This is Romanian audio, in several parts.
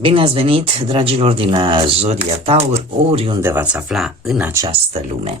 Bine ați venit, dragilor din Zodia Taur, oriunde v-ați afla în această lume.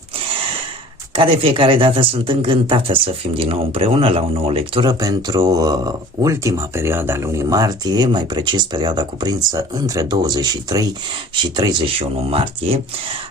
Ca de fiecare dată sunt încântată să fim din nou împreună la o nouă lectură pentru ultima perioadă a lunii martie, mai precis perioada cuprinsă între 23 și 31 martie.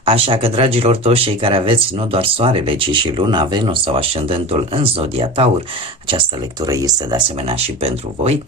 Așa că, dragilor, toți cei care aveți nu doar soarele, ci și luna, Venus sau ascendentul în Zodia Taur, această lectură este de asemenea și pentru voi.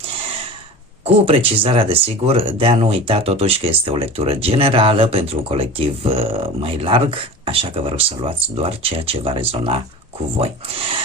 Cu precizarea, desigur, de a nu uita totuși că este o lectură generală pentru un colectiv mai larg, așa că vă rog să luați doar ceea ce va rezona cu voi.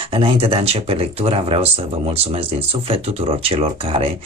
Înainte de a începe lectura, vreau să vă mulțumesc din suflet tuturor celor care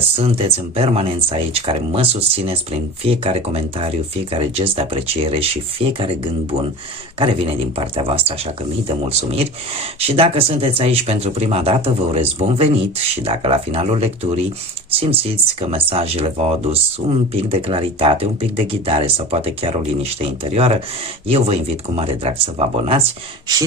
sunteți în permanență aici, care mă susțineți prin fiecare comentariu, fiecare gest de apreciere și fiecare gând bun care vine din partea voastră, așa că mii de mulțumiri. Și dacă sunteți aici pentru prima dată, vă urez bun venit și dacă la finalul lecturii simțiți că mesajele v-au adus un pic de claritate, un pic de ghidare sau poate chiar o liniște interioară, eu vă invit cu mare drag să vă abonați și,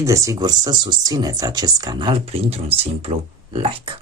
desigur, să susțineți acest canal printr-un simplu like.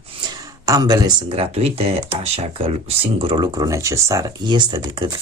Ambele sunt gratuite, așa că singurul lucru necesar este decât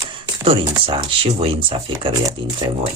dorința și voința fiecăruia dintre voi.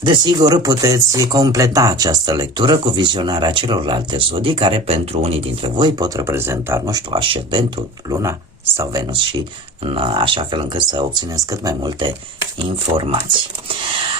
Desigur, puteți completa această lectură cu vizionarea celorlalte zodii care pentru unii dintre voi pot reprezenta, nu știu, ascendentul, luna sau Venus și în așa fel încât să obțineți cât mai multe informații.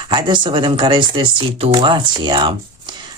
Haideți să vedem care este situația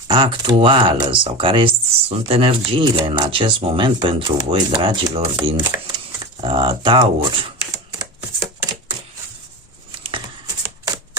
actuală sau care sunt energiile în acest moment pentru voi, dragilor din Taur.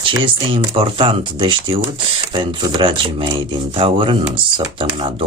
Ce este important de știut pentru dragii mei din Taur în săptămâna 23-31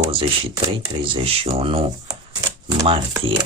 martie?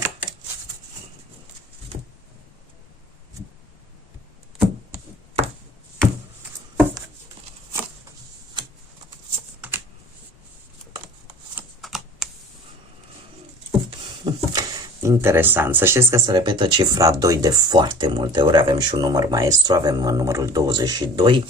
Interesant. Să știți că se repetă cifra 2 de foarte multe ori. Avem și un număr maestru, avem numărul 22.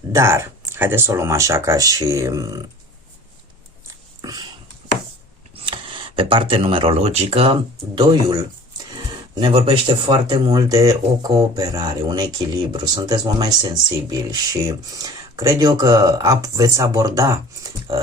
Dar, haideți să o luăm așa ca și pe parte numerologică. 2-ul ne vorbește foarte mult de o cooperare, un echilibru. Sunteți mult mai sensibili și cred eu că veți aborda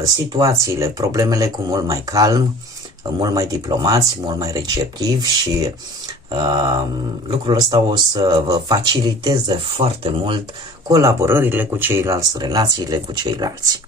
situațiile, problemele cu mult mai calm, mult mai diplomați, mult mai receptivi și lucrul ăsta o să vă faciliteze foarte mult colaborările cu ceilalți, relațiile cu ceilalți.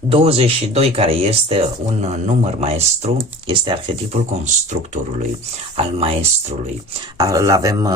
22, care este un număr maestru, este arhetipul constructorului, al maestrului. Îl avem,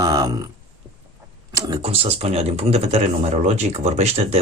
cum să spun eu, din punct de vedere numerologic, vorbește de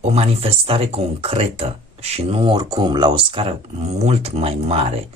o manifestare concretă și nu oricum, la o scară mult mai mare.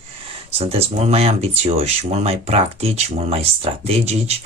Sunteți mult mai ambițioși, mult mai practici, mult mai strategici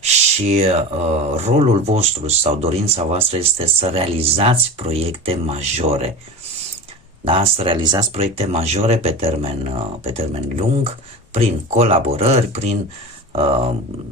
și rolul vostru sau dorința voastră este să realizați proiecte majore. Da? Să realizați proiecte majore pe termen lung, prin colaborări, prin,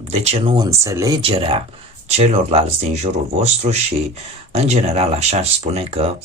de ce nu, înțelegerea celorlalți din jurul vostru și, în general, așa aș spune că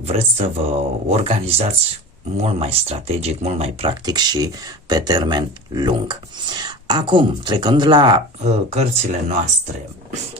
vreți să vă organizați mult mai strategic, mult mai practic și pe termen lung. Acum, trecând la cărțile noastre,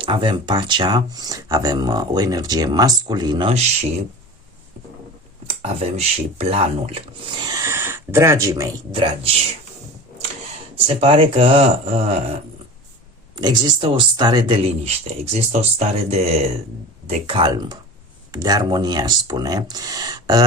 avem pacea, avem o energie masculină și avem și planul. Dragii mei, dragi, se pare că există o stare de liniște, există o stare de calm, de armonie, aș spune,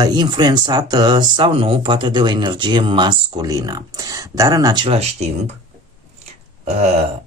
influențată sau nu, poate de o energie masculină. Dar în același timp,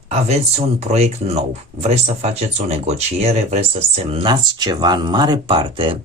aveți un proiect nou, vreți să faceți o negociere, vreți să semnați ceva în mare parte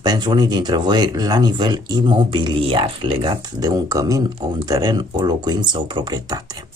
pentru unii dintre voi la nivel imobiliar, legat de un cămin, un teren, o locuință, o proprietate.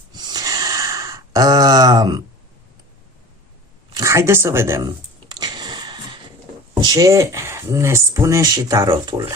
Haideți să vedem ce ne spune și tarotul,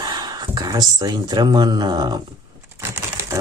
ca să intrăm în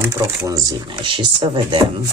profunzime și să vedem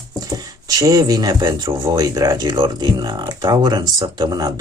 ce vine pentru voi, dragilor din Taur, în săptămâna 23-31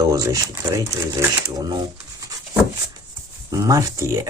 martie.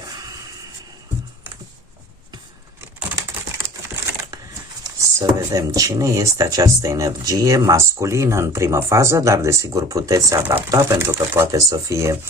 Să vedem cine este această energie masculină în primă fază, dar desigur puteți adapta pentru că poate să fie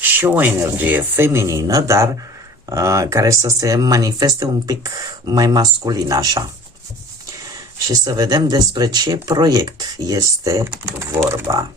și o energie feminină, dar care să se manifeste un pic mai masculin așa. Și să vedem despre ce proiect este vorba.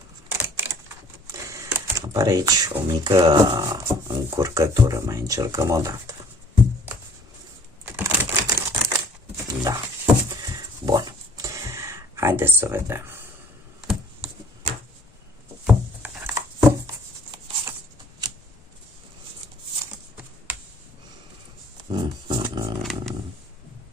Apare aici o mică încurcătură, mai încercăm o dată. Da. Bun. Haideți să vedem.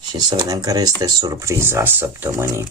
Și să vedem care este surpriza săptămânii.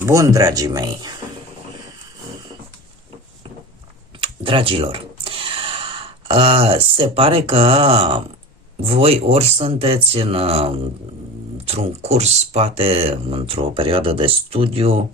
Bun, dragii mei. Dragilor, se pare că voi ori sunteți într-un curs, poate într-o perioadă de studiu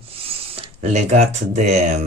legat de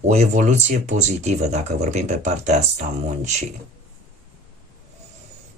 o evoluție pozitivă, dacă vorbim pe partea asta a muncii.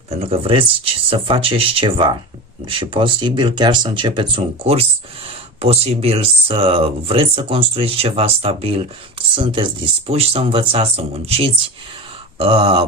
Pentru că vreți să faceți ceva și posibil chiar să începeți un curs, posibil să vreți să construiți ceva stabil, sunteți dispuși să învățați, să munciți.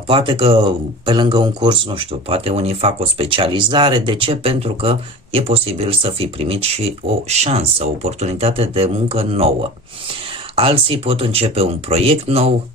Poate că pe lângă un curs, nu știu, poate unii fac o specializare. De ce? Pentru că e posibil să fi primit și o șansă, o oportunitate de muncă nouă. Alții pot începe un proiect nou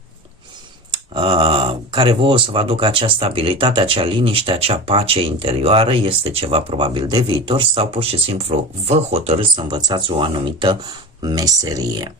care vouă să vă aducă acea stabilitate, acea liniște, acea pace interioară. Este ceva probabil de viitor sau pur și simplu vă hotărâți să învățați o anumită meserie.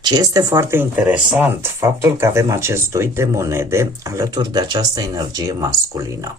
Ce este foarte interesant, faptul că avem acest 2 de monede alături de această energie masculină.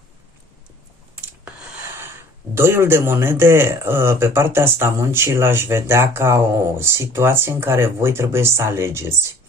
Doiul de monede, pe partea asta muncii, l-aș vedea ca o situație în care voi trebuie să alegeți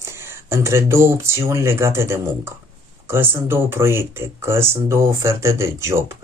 între două opțiuni legate de muncă. Că sunt două proiecte, că sunt două oferte de job,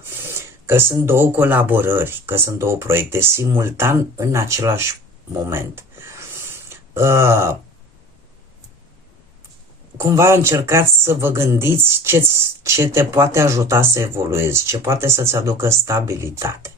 că sunt două colaborări, că sunt două proiecte simultan în același moment. Cumva încercați să vă gândiți ce te poate ajuta să evoluezi, ce poate să-ți aducă stabilitate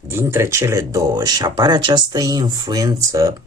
dintre cele două și apare această influență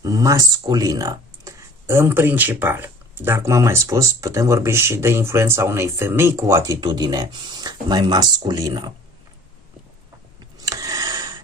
masculină în principal. Dar cum am mai spus, putem vorbi și de influența unei femei cu o atitudine mai masculină.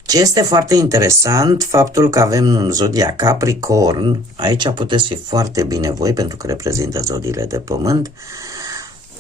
Ce este foarte interesant, faptul că avem un zodia Capricorn, aici puteți fi foarte bine voi, pentru că reprezintă zodiile de pământ,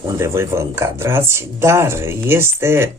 unde voi vă încadrați, dar este,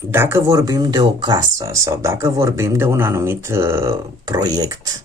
dacă vorbim de o casă sau dacă vorbim de un anumit proiect,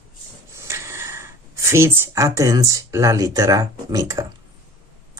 fiți atenți la litera mică.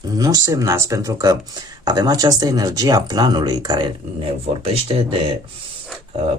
Nu semnați, pentru că avem această energie a planului care ne vorbește de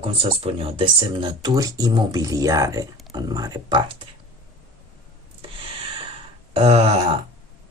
cum să spun eu, de semnături imobiliare în mare parte.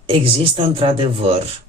Există într-adevăr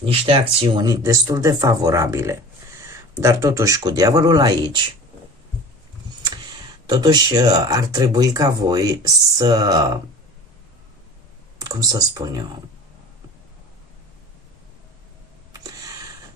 niște acțiuni destul de favorabile, dar totuși cu diavolul aici, totuși ar trebui ca voi să, cum să spun eu,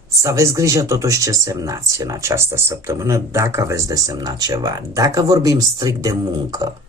să aveți grijă totuși ce semnați în această săptămână, dacă aveți de semnat ceva. Dacă vorbim strict de muncă,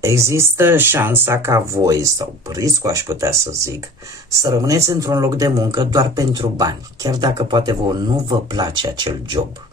există șansa ca voi, sau riscul aș putea să zic, să rămâneți într-un loc de muncă doar pentru bani, chiar dacă poate vouă nu vă place acel job.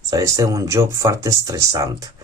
Sau este un job foarte stresant,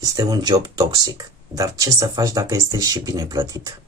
este un job toxic, dar ce să faci dacă este și bine plătit?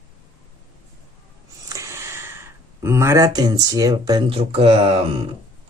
Mare atenție, pentru că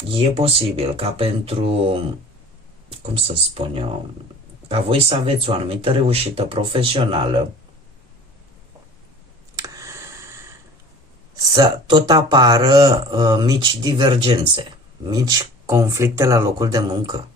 e posibil ca pentru, cum să spun eu, ca voi să aveți o anumită reușită profesională, să tot apară mici divergențe, mici conflicte la locul de muncă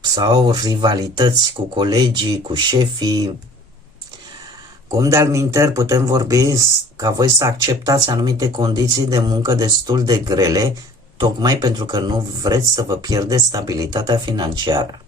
sau rivalități cu colegii, cu șefii. Cum de alminteri putem vorbi ca voi să acceptați anumite condiții de muncă destul de grele, tocmai pentru că nu vreți să vă pierdeți stabilitatea financiară.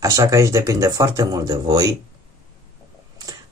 Așa că aici depinde foarte mult de voi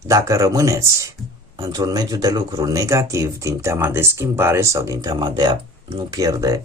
dacă rămâneți într-un mediu de lucru negativ din teama de schimbare sau din teama de a nu pierde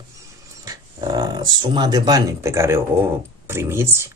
suma de bani pe care o primiți,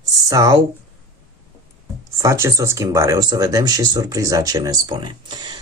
sau faceți o schimbare. O să vedem și surpriza ce ne spune.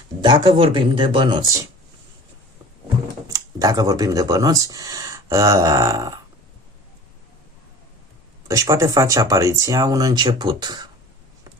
Dacă vorbim de bănuți, își poate face apariția un început.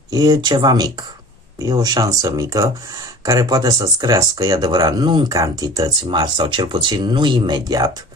E ceva mic, e o șansă mică care poate să-ți crească, e adevărat, nu în cantități mari sau cel puțin nu imediat,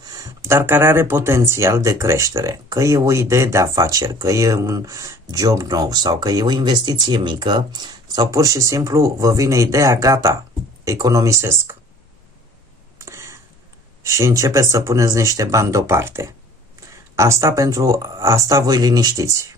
dar care are potențial de creștere. Că e o idee de afaceri, că e un job nou sau că e o investiție mică sau pur și simplu vă vine ideea, gata, economisesc. Și începeți să puneți niște bani deoparte. Pentru asta voi liniștiți.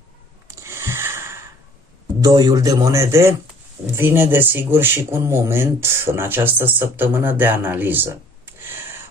Doiul de monede vine desigur și cu un moment în această săptămână de analiză.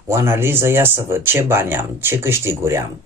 O analiză, ia să văd ce bani am, ce câștiguri am.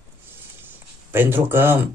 Pentru că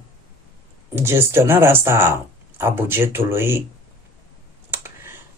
gestionarea asta a bugetului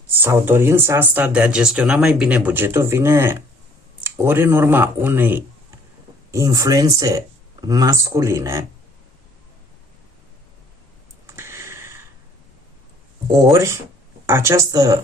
sau dorința asta de a gestiona mai bine bugetul vine ori în urma unei influențe masculine, ori această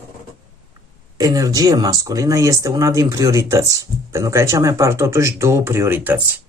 energie masculină este una din priorități. Pentru că aici mi-apar totuși două priorități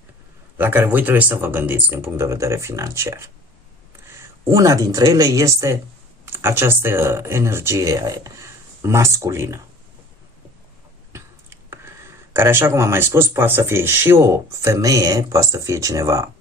la care voi trebuie să vă gândiți din punct de vedere financiar. Una dintre ele este această energie masculină, care, așa cum am mai spus, poate să fie și o femeie, poate să fie cineva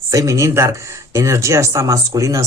feminin, dar energia asta masculină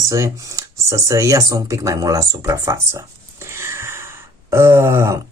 să iasă un pic mai mult la suprafață.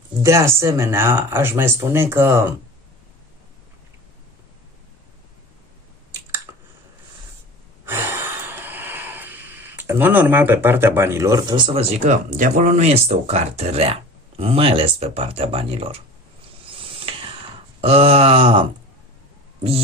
De asemenea, aș mai spune că în mod normal, pe partea banilor, trebuie să vă zic că diavolul nu este o carte rea, mai ales pe partea banilor.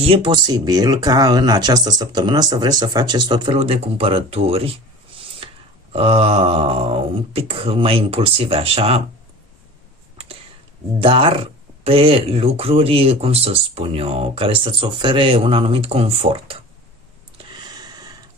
E posibil ca în această săptămână să vreți să faceți tot felul de cumpărături un pic mai impulsive așa, dar pe lucruri, cum să spun eu, care să-ți ofere un anumit confort.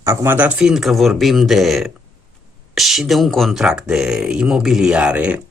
Acum, dat fiind că vorbim și de un contract de imobiliare,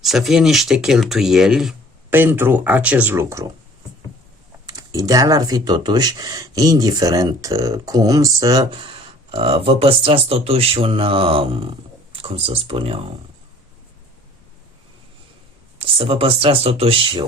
să fie niște cheltuieli pentru acest lucru. Ideal ar fi totuși, indiferent cum, să vă păstrați totuși cum să spun eu, să vă păstrați totuși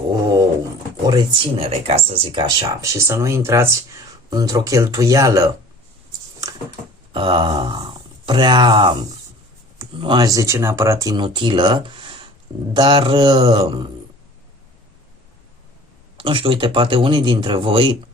o reținere, ca să zic așa, și să nu intrați într-o cheltuială prea, nu aș zice neapărat inutilă, dar nu știu, uite, poate unii dintre voi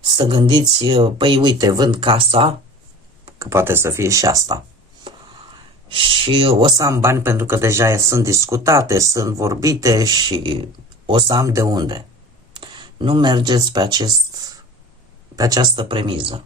să gândiți, păi uite, vând casa, că poate să fie și asta, și o să am bani pentru că deja sunt discutate, sunt vorbite și o să am de unde. Nu mergeți pe această premiză.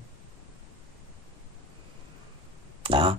Da?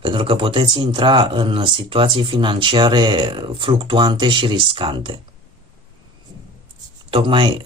Pentru că puteți intra în situații financiare fluctuante și riscante. Tocmai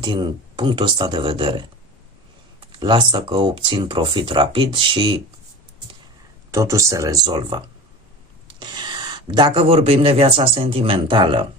din punctul ăsta de vedere. Lasă că obțin profit rapid și totul se rezolvă. Dacă vorbim de viața sentimentală,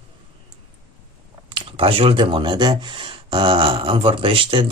pajul de monede îmi vorbește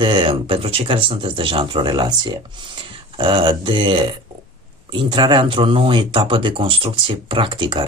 pentru cei care sunteți deja într-o relație, de intrarea într-o nouă etapă de construcție practică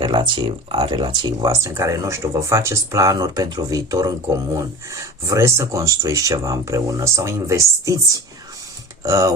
a relației voastre, în care, nu știu, vă faceți planuri pentru viitor în comun, vreți să construiți ceva împreună sau investiți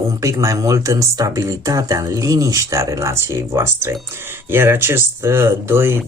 un pic mai mult în stabilitatea, în liniștea relației voastre. Iar acest doi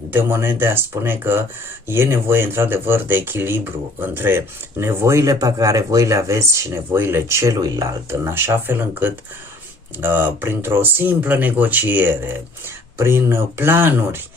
de monede spune că e nevoie într-adevăr de echilibru între nevoile pe care voi le aveți și nevoile celuilalt, în așa fel încât printr-o simplă negociere, prin planuri,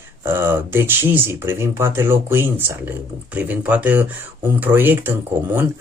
decizii privind poate locuința, privind poate un proiect în comun,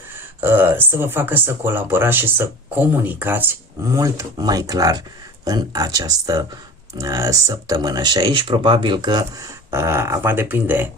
să vă facă să colaborați și să comunicați mult mai clar în această săptămână. Și aici probabil că acum depinde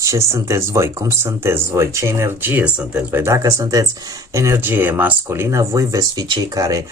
ce sunteți voi, cum sunteți voi, ce energie sunteți voi. Dacă sunteți energie masculină, voi veți fi cei care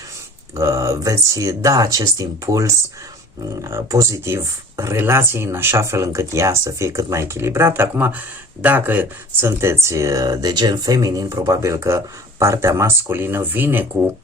veți da acest impuls pozitiv relației în așa fel încât ea să fie cât mai echilibrată. Acum, dacă sunteți de gen feminin, probabil că partea masculină vine cu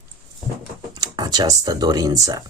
această dorință.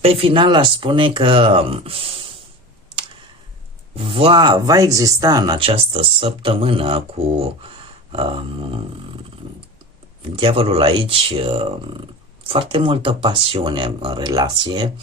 Pe final aș spune că va exista în această săptămână cu diavolul aici foarte multă pasiune în relație,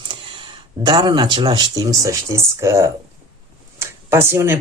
dar în același timp să știți că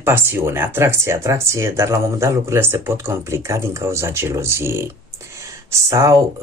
pasiune, atracție, dar la un moment dat lucrurile se pot complica din cauza geloziei sau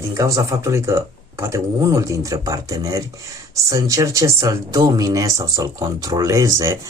din cauza faptului că poate unul dintre parteneri să încerce să-l domine sau să-l controleze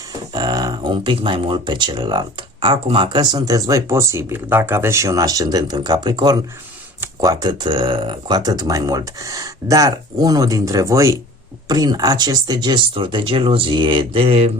un pic mai mult pe celălalt. Acum că sunteți voi, posibil, dacă aveți și un ascendent în Capricorn, cu atât mai mult. Dar unul dintre voi, prin aceste gesturi de gelozie, de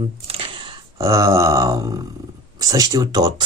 să știu tot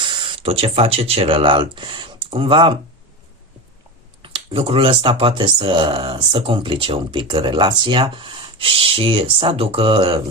ce face celălalt, cumva lucrul ăsta poate să complice un pic relația și să aducă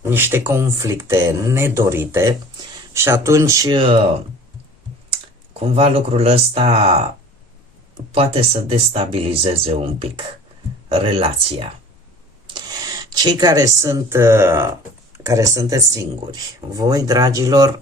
niște conflicte nedorite și atunci cumva lucrul ăsta poate să destabilizeze un pic relația. Cei care sunteți singuri, voi, dragilor,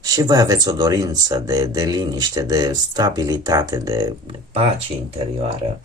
și voi aveți o dorință de liniște, de stabilitate, de pace interioară,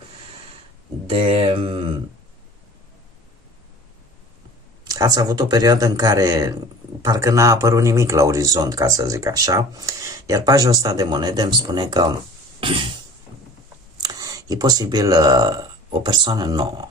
ați avut o perioadă în care parcă n-a apărut nimic la orizont, ca să zic așa, iar paja asta de monede îmi spune că e posibil o persoană nouă.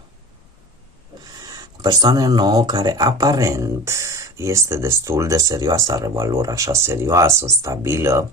O persoană nouă care aparent este destul de serioasă, are valori așa serioasă, stabilă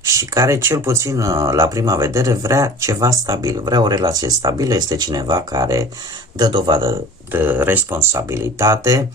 și care cel puțin la prima vedere vrea ceva stabil, vrea o relație stabilă, este cineva care dă dovadă de responsabilitate,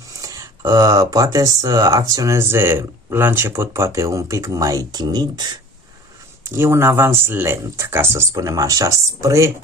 poate să acționeze la început poate un pic mai timid, e un avans lent, ca să spunem așa, spre,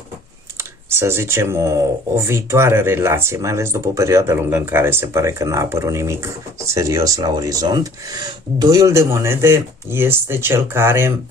să zicem, o viitoare relație, mai ales după o perioadă lungă în care se pare că n-a apărut nimic serios la orizont. Doiul de monede este cel care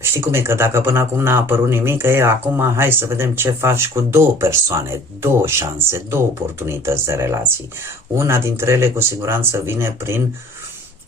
știi cum e, că dacă până acum n-a apărut nimic, acum hai să vedem ce faci cu două persoane, două șanse, două oportunități de relații. Una dintre ele cu siguranță vine prin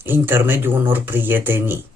intermediul unor prietenii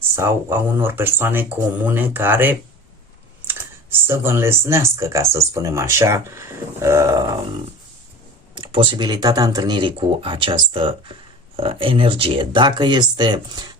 sau a unor persoane comune care să vă înlesnească, ca să spunem așa, posibilitatea întâlnirii cu această energie.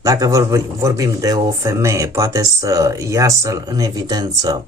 Dacă vorbim de o femeie, poate să iasă în evidență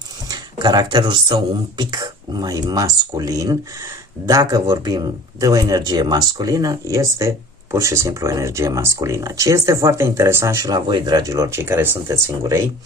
caracterul său un pic mai masculin. Dacă vorbim de o energie masculină, este pur și simplu o energie masculină. Ce este foarte interesant și la voi, dragilor, cei care sunteți singurei,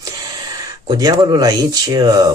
cu diavolul aici,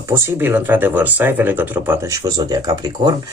posibil într-adevăr să aibă legătură poate și cu zodia Capricorn,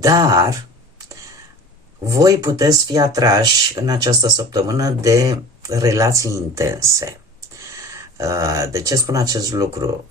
dar voi puteți fi atrași în această săptămână de relații intense. De ce spun acest lucru?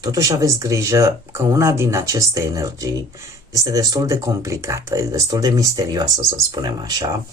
Totuși aveți grijă că una din aceste energii este destul de complicată, e destul de misterioasă, să spunem așa,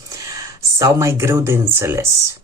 sau mai greu de înțeles.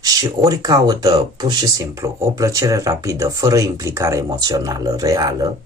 Și ori caută pur și simplu o plăcere rapidă, fără implicare emoțională reală,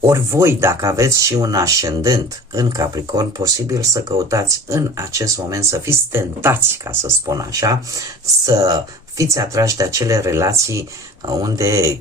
ori voi, dacă aveți și un ascendent în Capricorn, posibil să căutați în acest moment, să fiți tentați, ca să spun așa, să fiți atrași de acele relații unde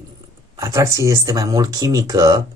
atracția este mai mult chimică,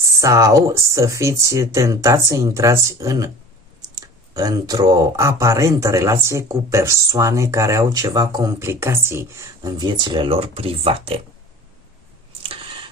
sau să fiți tentați să intrați într-o aparentă relație cu persoane care au ceva complicații în viețile lor private.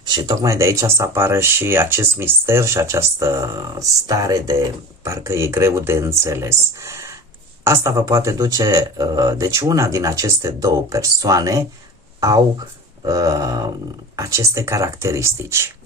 Și tocmai de aici să apară și acest mister și această stare de parcă e greu de înțeles. Asta vă poate duce, deci una din aceste două persoane au aceste caracteristici.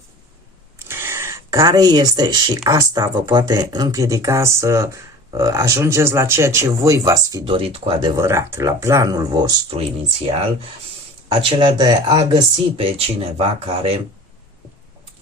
Care este, și asta vă poate împiedica să ajungeți la ceea ce voi v-ați fi dorit cu adevărat, la planul vostru inițial, acela de a găsi pe cineva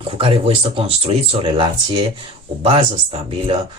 cu care voi să construiți o relație, o bază stabilă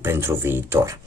pentru viitor.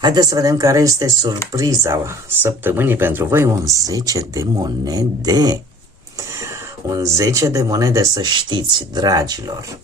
Haideți să vedem care este surpriza săptămânii pentru voi. Un 10 de monede. Un 10 de monede, să știți, dragilor,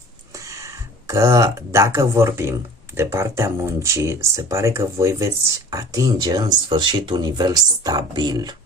că dacă vorbim de partea muncii, se pare că voi veți atinge în sfârșit un nivel stabil.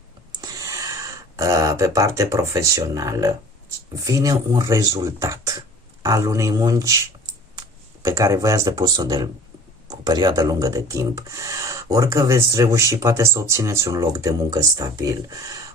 Pe partea profesională vine un rezultat al unei munci pe care voi ați depus-o de o perioadă lungă de timp. Orică veți reuși, poate să obțineți un loc de muncă stabil,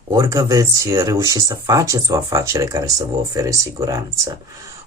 orică veți reuși să faceți o afacere care să vă ofere siguranță,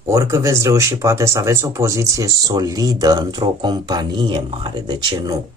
orică veți reuși, poate să aveți o poziție solidă într-o companie mare, de ce nu?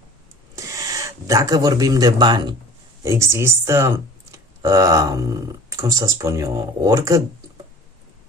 Dacă vorbim de bani, există, cum să spun eu, orică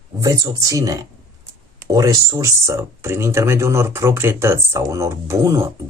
veți obține o resursă prin intermediul unor proprietăți sau unor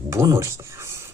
bunuri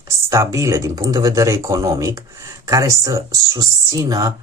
stabile din punct de vedere economic, care să susțină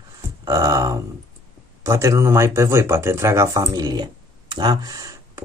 poate nu numai pe voi, poate întreaga familie. Da?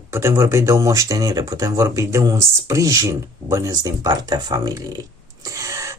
Putem vorbi de o moștenire, putem vorbi de un sprijin bănesc din partea familiei.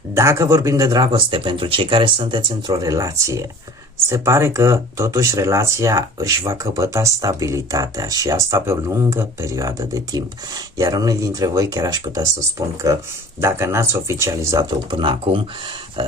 Dacă vorbim de dragoste, pentru cei care sunteți într-o relație, se pare că totuși relația își va căpăta stabilitatea și asta pe o lungă perioadă de timp. Iar unii dintre voi, chiar aș putea să spun că dacă n-ați oficializat-o până acum,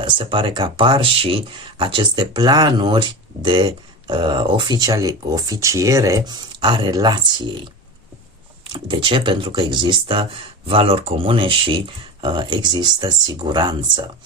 se pare că apar și aceste planuri de oficiere a relației. De ce? Pentru că există valori comune și există siguranță.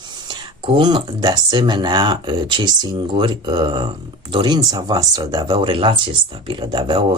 Cum, de asemenea, cei singuri, dorința voastră de a avea o relație stabilă, de a avea o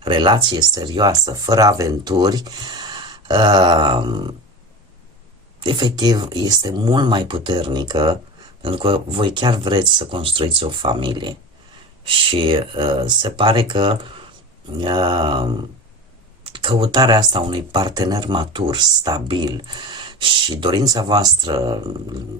relație serioasă, fără aventuri, efectiv este mult mai puternică, pentru că voi chiar vreți să construiți o familie. Și se pare că căutarea asta unui partener matur, stabil, și dorința voastră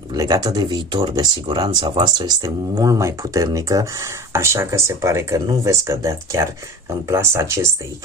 legată de viitor, de siguranța voastră, este mult mai puternică, așa că se pare că nu veți cădea chiar în plasa acestei,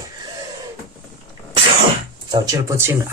sau cel puțin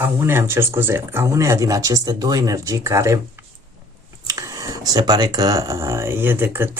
a uneia din aceste două energii care se pare că e decât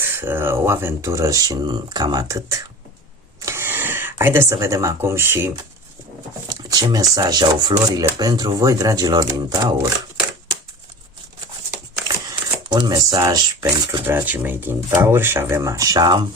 o aventură și cam atât. Haideți să vedem acum și ce mesaj au florile pentru voi, dragilor din Taur. Un mesaj pentru dragii mei din Taur și avem așa: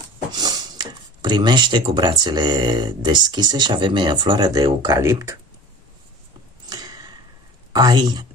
primește cu brațele deschise și avem floarea de eucalipt.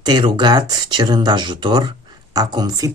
Te-ai rugat cerând ajutor, acum fi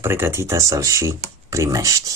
pregătită să-l și primești.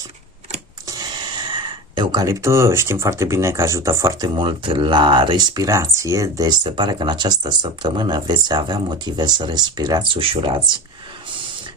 Eucaliptul știm foarte bine că ajută foarte mult la respirație, deci se pare că în această săptămână veți avea motive să respirați ușurați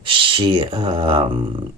și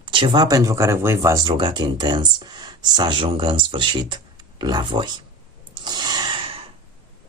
ceva pentru care voi v-ați rugat intens să ajungă în sfârșit la voi.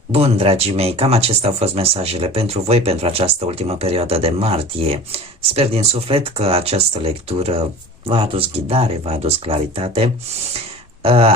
Bun, dragii mei, cam acestea au fost mesajele pentru voi pentru această ultimă perioadă de martie. Sper din suflet că această lectură v-a adus ghidare, v-a adus claritate.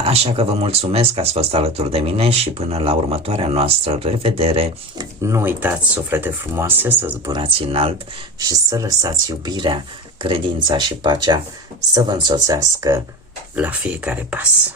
Așa că vă mulțumesc că ați fost alături de mine și până la următoarea noastră revedere, nu uitați, suflete frumoase, să zburați înalt și să lăsați iubirea, credința și pacea să vă însoțească la fiecare pas.